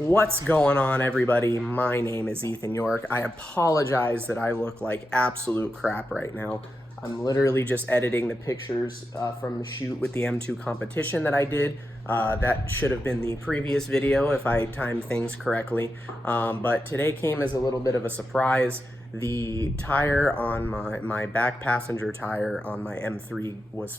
What's going on, everybody? My name is Ethan Yorke. I apologize that I look like absolute crap right now. I'm literally just editing the pictures from the shoot with the M2 competition that I did. That should have been the previous video if I timed things correctly. But today came as a little bit of a surprise. The tire on my back passenger tire on my M3 was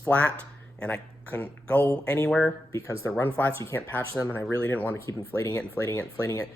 flat, and I couldn't go anywhere because they're run flats, you can't patch them, and I really didn't want to keep inflating it.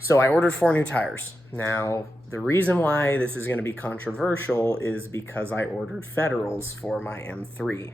So I ordered 4 new tires. Now, the reason why this is going to be controversial is because I ordered Federals for my M3.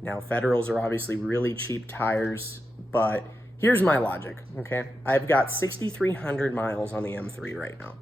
Now, Federals are obviously really cheap tires, but here's my logic, okay? I've got 6,300 miles on the M3 right now.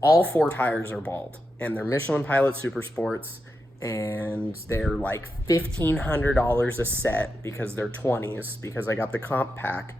All 4 tires are bald, and they're Michelin Pilot Super Sports, and they're like $1,500 a set because they're 20s, because I got the comp pack.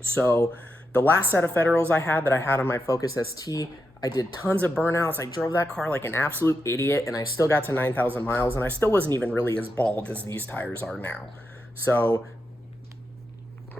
So the last set of Federals I had on my Focus ST, I did tons of burnouts. I drove that car like an absolute idiot, and I still got to 9,000 miles, and I still wasn't even really as bald as these tires are now. So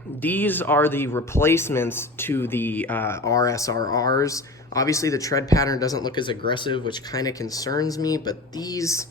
these are the replacements to the RSRRs. Obviously, the tread pattern doesn't look as aggressive, which kind of concerns me, but these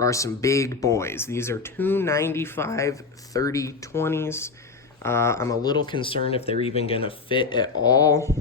are some big boys. These are 295 30/20s. I'm a little concerned if they're even going to fit at all,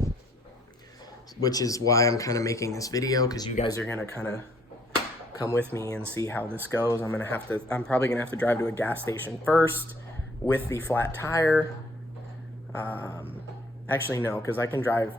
which is why I'm kind of making this video, because you guys are going to kind of come with me and see how this goes. I'm probably going to have to drive to a gas station first with the flat tire. Actually, no, because I can drive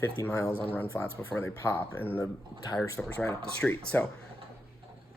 50 miles on run flats before they pop, and the tire store's right up the street. So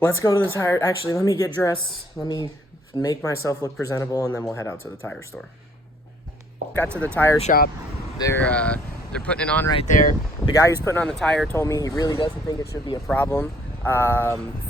let's go to the tire. Actually, let me get dressed. Let me make myself look presentable, and then we'll head out to the tire store. Got to the tire shop. They're putting it on right there. The guy who's putting on the tire told me he really doesn't think it should be a problem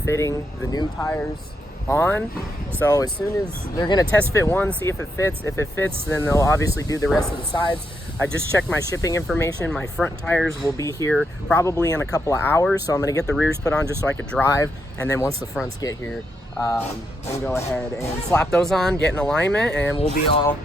fitting the new tires on. So as soon as they're gonna test fit one, see if it fits. If it fits, then they'll obviously do the rest of the sides. I just checked my shipping information. My front tires will be here probably in a couple of hours, so I'm gonna get the rears put on just so I could drive, and then once the fronts get here, I can go ahead and slap those on, get in alignment, and we'll be all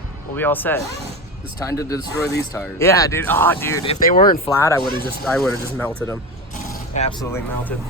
set. It's time to destroy these tires. Yeah, dude. Oh, dude. If they weren't flat, I would have just melted them. Absolutely melted.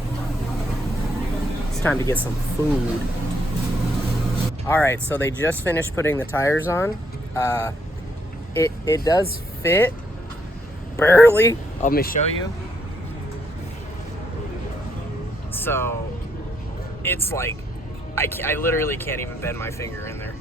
It's time to get some food. All right, so they just finished putting the tires on. It does fit, barely. Let me show you. So it's like I literally can't even bend my finger in there.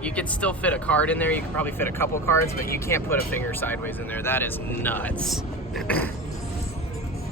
You could still fit a card in there. You could probably fit a couple cards, but you can't put a finger sideways in there. That is nuts.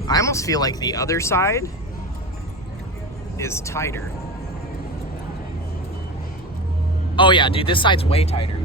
I almost feel like the other side is tighter. Oh yeah, dude, this side's way tighter.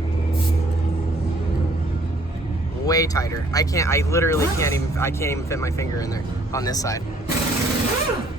Way tighter. I literally can't even fit my finger in there on this side.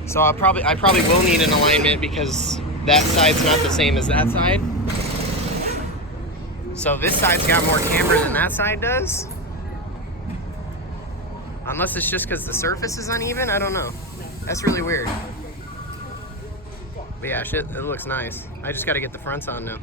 So I probably will need an alignment because that side's not the same as that side. So this side's got more camber than that side does. Unless it's just because the surface is uneven, I don't know. That's really weird. But yeah, shit, it looks nice. I just got to get the fronts on now.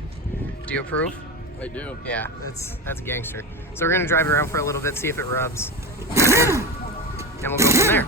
Do you approve? I do. Yeah, that's gangster. So we're gonna drive around for a little bit, see if it rubs, and we'll go from there.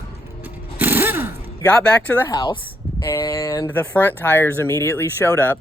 Got back to the house, and the front tires immediately showed up.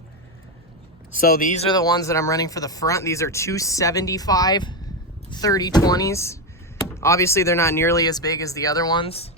So these are the ones that I'm running for the front. These are 275 30/20s. Obviously, they're not nearly as big as the other ones,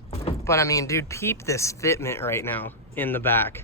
but I mean, dude, peep this fitment right now in the back.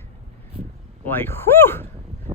Like, whew!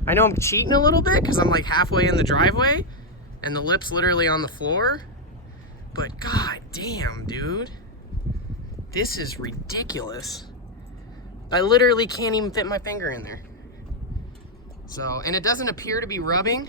I know I'm cheating a little bit because I'm like halfway in the driveway and the lip's literally on the floor, but god damn, dude, this is ridiculous. I literally can't even fit my finger in there. So, and it doesn't appear to be rubbing.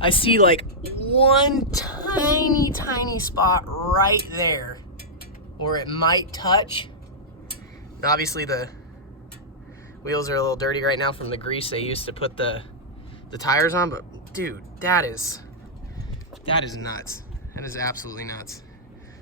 I see like one tiny spot right there where it might touch. Obviously the wheels are a little dirty right now from the grease they used to put the tires on, but dude, that is nuts. That is absolutely nuts.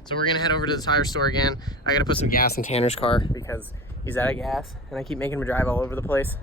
So we're gonna head over to the tire store again. I gotta put some gas in Tanner's car because he's out of gas and I keep making him drive all over the place.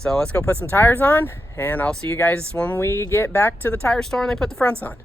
So let's go put some tires on, and I'll see you guys when we get back to the tire store and they put the fronts on.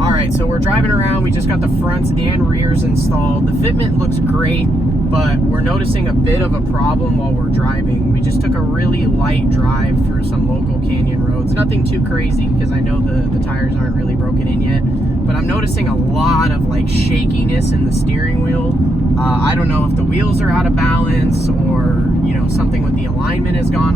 All right, so we're driving around. We just got the fronts and rears installed. The fitment looks great, but we're noticing a bit of a problem while we're driving. We just took a really light drive through some local canyon roads. Nothing too crazy because I know the tires aren't really broken in yet, but I'm noticing a lot of like shakiness in the steering wheel. I don't know if the wheels are out of balance or, you know, something with the alignment has gone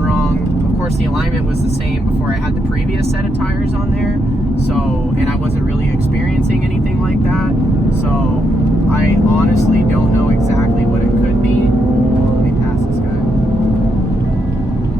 wrong. Of course, the alignment was the same before I had the previous set of tires on there. So, and I wasn't really experiencing anything like that. So, I honestly don't know exactly what it could be. Let me pass this guy.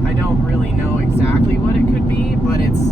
I don't really know exactly what it could be, but it's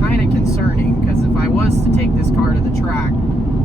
kind of concerning because if I was to take this car to the track,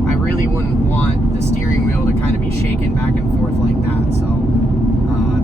I really wouldn't want the steering wheel to kind of be shaken back and forth like that. So,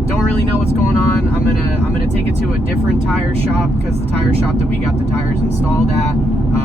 don't really know what's going on. I'm gonna take it to a different tire shop because the tire shop that we got the tires installed at,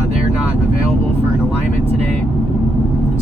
they're not available for an alignment today.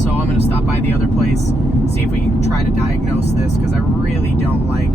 So I'm gonna stop by the other place, see if we can try to diagnose this because I really don't like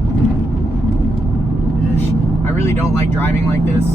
driving like this.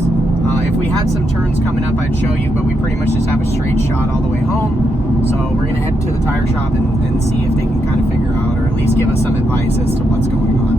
If we had some turns coming up, I'd show you, but we pretty much just have a straight shot all the way home. So we're gonna head to the tire shop and see if they can kind of figure out, or at least give us some advice as to what's going on.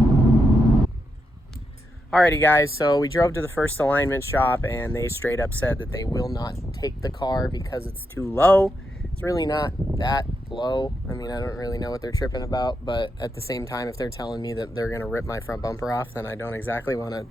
Alrighty guys, so we drove to the first alignment shop and they straight up said that they will not take the car because it's too low. It's really not that low. I mean, I don't really know what they're tripping about, but at the same time, if they're telling me that they're gonna rip my front bumper off, then I don't exactly wanna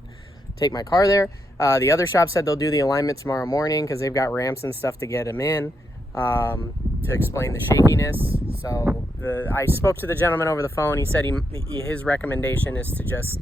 take my car there. The other shop said they'll do the alignment tomorrow morning because they've got ramps and stuff to get them in to explain the shakiness. So I spoke to the gentleman over the phone. He said his recommendation is to just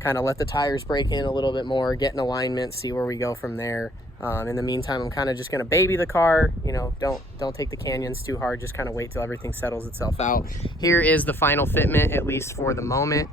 kind of let the tires break in a little bit more, get an alignment, see where we go from there. In the meantime, I'm kind of just going to baby the car. You know, don't take the canyons too hard. Just kind of wait till everything settles itself out. Here is the final fitment, at least for the moment.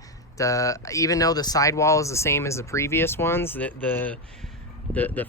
Even though the sidewall is the same as the previous ones, the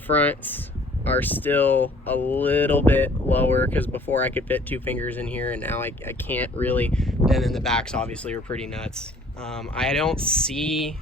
fronts are still a little bit lower because before I could fit 2 fingers in here and now I can't really. And then the backs obviously are pretty nuts. I don't see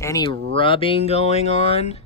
any rubbing going on.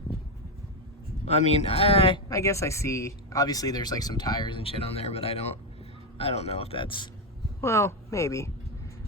I mean, I guess I see. Obviously, there's like some tires and shit on there, but I don't know if that's. Well, maybe.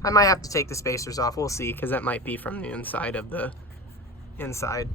I might have to take the spacers off. We'll see, because that might be from the inside of the inside.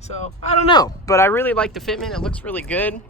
So I don't know, but I really like the fitment. It looks really good.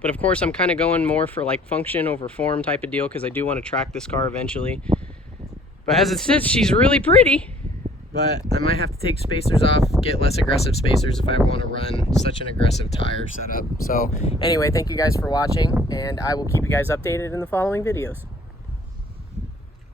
But of course, I'm kind of going more for like function over form type of deal because I do want to track this car eventually. But as it sits, she's really pretty. But I might have to take spacers off, get less aggressive spacers if I want to run such an aggressive tire setup. So anyway, thank you guys for watching, and I will keep you guys updated in the following videos.